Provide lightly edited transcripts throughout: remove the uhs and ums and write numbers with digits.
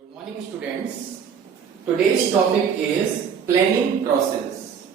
Good morning, students. Today's topic is planning process.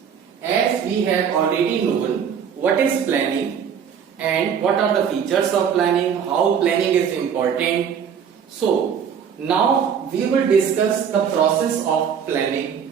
As we have already known what is planning and what are the features of planning, how planning is important. So, now we will discuss the process of planning.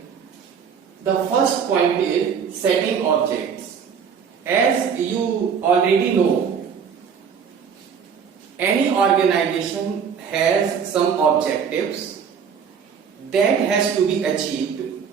The first point is setting objects. As you already know, any organization has some objectives that has to be achieved.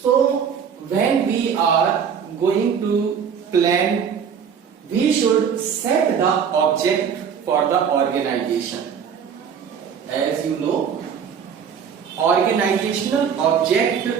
So when we are going to plan, we should set the object for the organization. As you know, organizational objects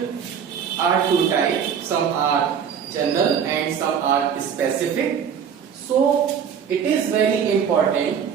are two types. Some are general and some are specific. So it is very important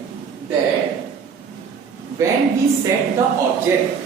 that when we set the object,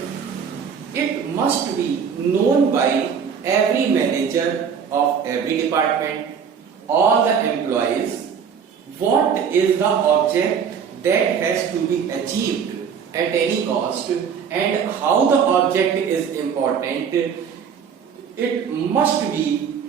it must be known by every manager of every department, all the employees, what is the object that has to be achieved at any cost and how the object is important. It must be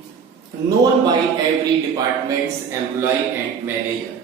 known by every department's employee and manager.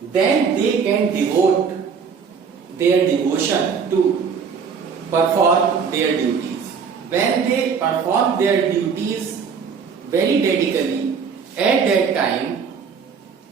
Then they can devote their devotion to perform their duties. When they perform their duties very dedicatedly, at that time,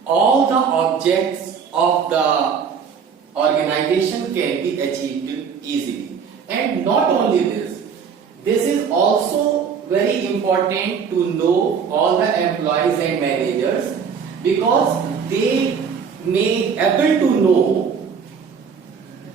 all the objects of the organization can be achieved easily. And not only this is also very important to know all the employees and managers, because they may able to know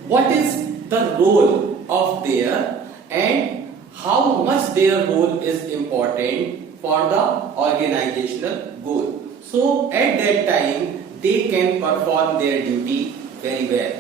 what is the role of their and how much their role is important for the organizational goal. So at that time they can perform their duty very well.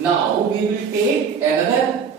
Now we will take another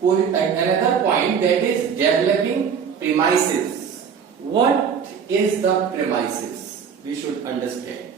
point, that is developing premises. What is the premises? We should understand.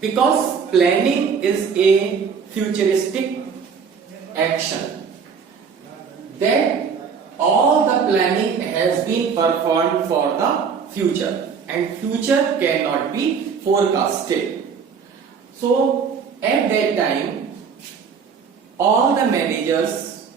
Because planning is a futuristic action, then all the planning has been performed for the future, and future cannot be forecasted. So at that time, all the managers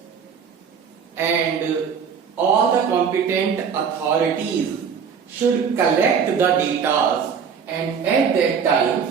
and all the competent authorities should collect the data, and at that time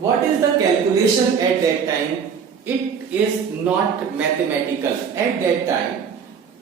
what is the calculation at that time? It is not mathematical. At that time,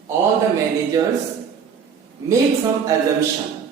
all the managers make some assumption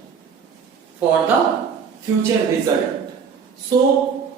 for the future result. So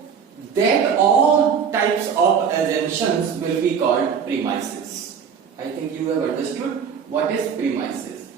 that all types of assumptions will be called premises. I think you have understood what is premises.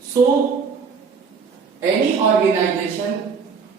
So any organization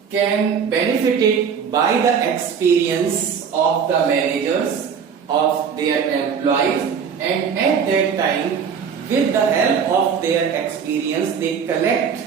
can benefit it by the experience of the managers of their employees, and at that time, with the help of their experience, they collect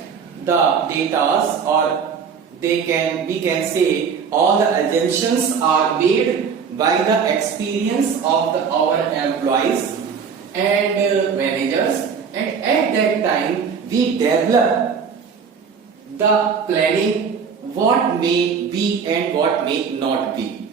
the data, or we can say all the assumptions are made by the experience of our employees and managers, and at that time we develop the planning, what may be and what may not be.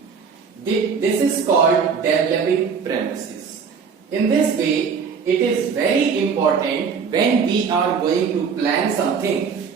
This is called developing premises. In this way, it is very important when we are going to plan something.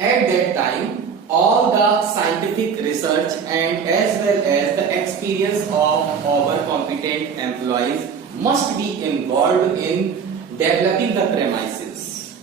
At that time, all the scientific research and as well as the experience of our competent employees must be involved in developing the premises.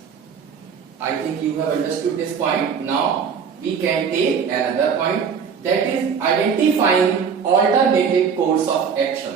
I think you have understood this point. Now we can take another point, that is identifying alternative course of action.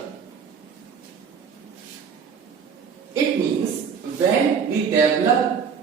It means when we develop,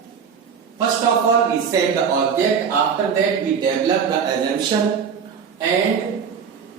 first of all we set the object, after that we develop the assumption, and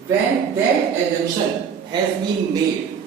when that assumption has been made,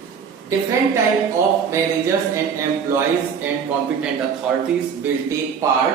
different type of managers and employees and competent authorities will take part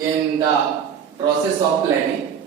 in the process of planning,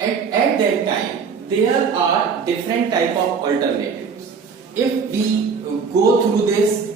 and at that time there are different type of alternatives. If we go through this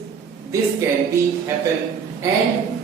can be happen, and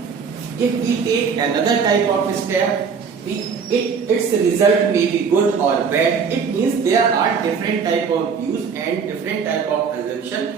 if we take another type of step, its result may be good or bad. It means there are different type of views and different type of assumption.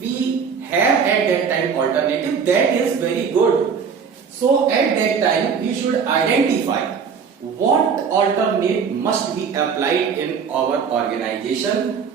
We have at that time alternative that is very good. So at that time we should identify what alternate must be applied in our organization.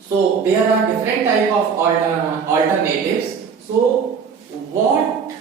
So there are different type of alternatives. So what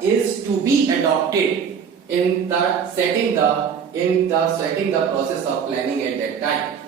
is to be adopted in the setting the process of planning at that time.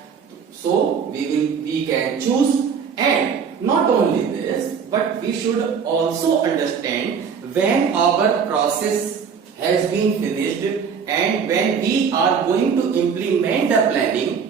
So we can choose, and not only this, but we should also understand when our process has been finished and when we are going to implement the planning.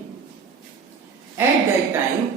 At that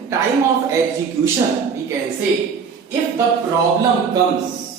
time of execution, we can say, if the problem comes,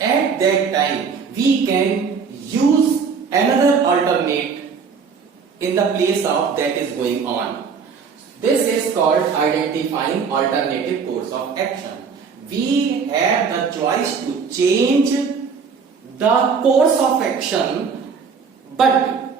at that time we can use another alternate in the place of that is going on. This is called identifying alternative course of action. We have the choice to change the course of action, but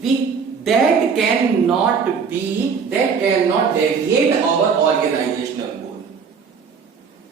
that cannot deviate our organizational goal.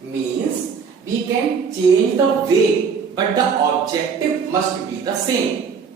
Means we can change the way, but the objective must be the same.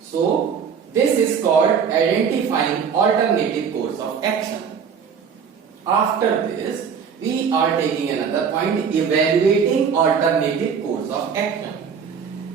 So this is called identifying alternative course of action. After this, we are taking another point, evaluating alternative course of action.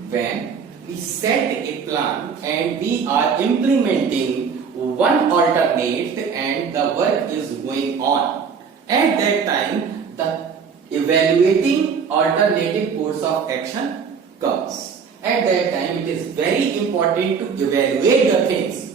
When we set a plan and we are implementing one alternate and the work is going on, at that time the evaluating alternative course of action comes. At that time it is very important to evaluate the things.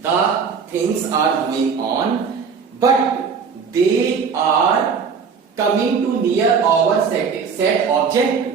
The things are going on, but they are coming to near our set objective.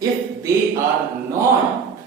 If they are not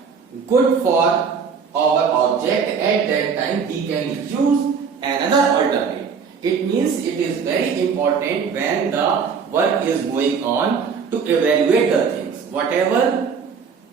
good for our object, at that time we can use another alternate. It means it is very important when the work is going on to evaluate the things. Whatever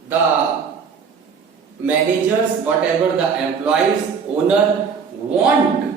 the managers, whatever the employees, owner want,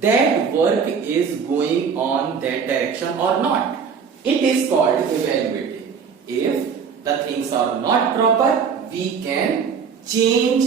that work is going on that direction or not. It is called evaluating. If the things are not proper, we can change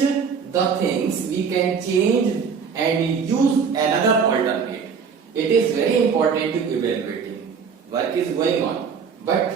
the things, we can change and use another alternate. It is very important to evaluating. Work is going on, but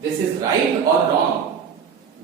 this is right or wrong.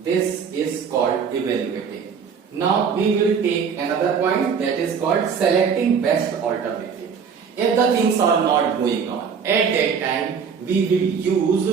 This is called evaluating. Now we will take another point, that is called selecting best alternative. If the things are not going on, at that time we will use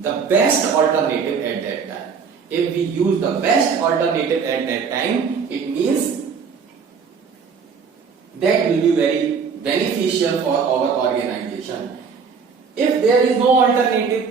the best alternative at that time. If we use the best alternative at that time, it means that will be very beneficial for our organization. If there is no alternative,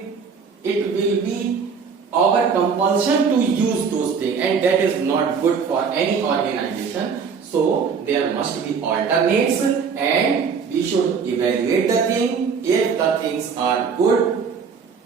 it will be our compulsion to use those things, and that is not good for any organization. So there must be alternates, and we should evaluate the thing. If the things are good,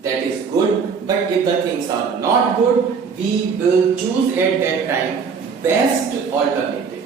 that is good, but if the things are not good, we will choose at that time best alternative.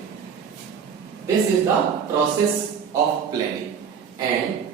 This is the process of planning, and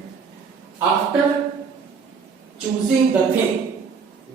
after choosing the thing,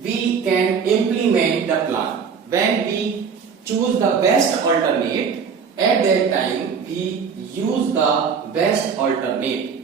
we can implement the plan. When we choose the best alternate, at that time we use the best alternate.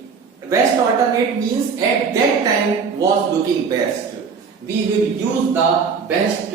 Best alternate means at that time was looking best. We will use the best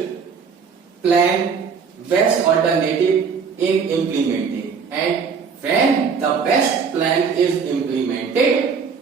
plan, best alternative in implementing. And when the best plan is implemented,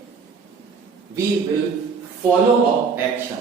we will follow up action.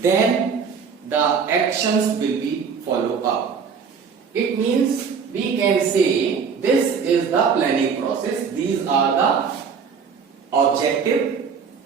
Then the actions will be followed up. It means we can say this is the planning process. These are the objective.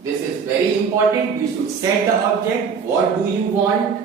This is very important. We should set the object. What do you want?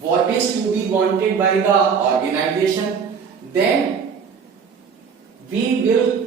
What is to be wanted by the organization? then we will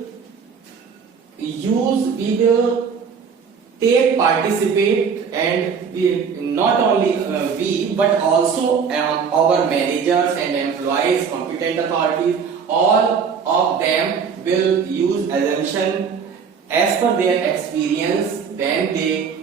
participate, and we not only we but also our managers and employees, competent authorities, all of them will use assumption as per their experience. Then they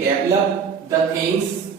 develop the things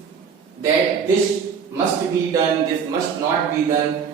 that this must be done, this must not be done.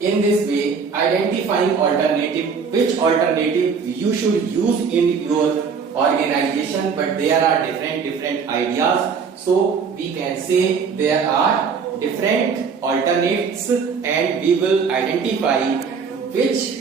In this way, identifying alternative, which alternative you should use in your organization, but there are different ideas. So we can say there are different alternates, and we will identify which,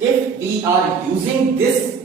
if we are using this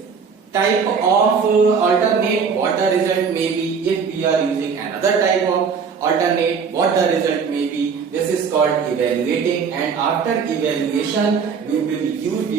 type of alternate, what the result may be. If we are using another type of alternate, what the result may be. This is called evaluating, and after evaluation we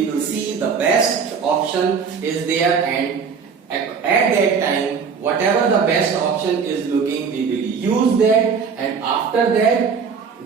will see the best option is there, and at that time whatever the best option is looking, we will use that. And after that,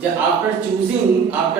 after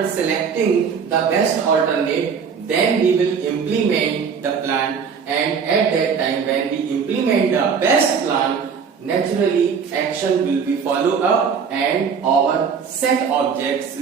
selecting the best alternate, then we will implement the plan. And at that time, when we implement the best plan, naturally action will be followed up and our set objects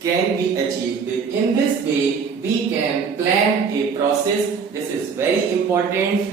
can be achieved. In this way, we can plan a process. This is very important.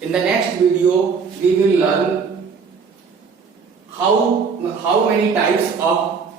In the next video, we will learn how many types of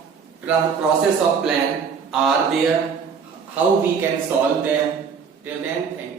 process of plan are there, how we can solve them. Till then, thank you.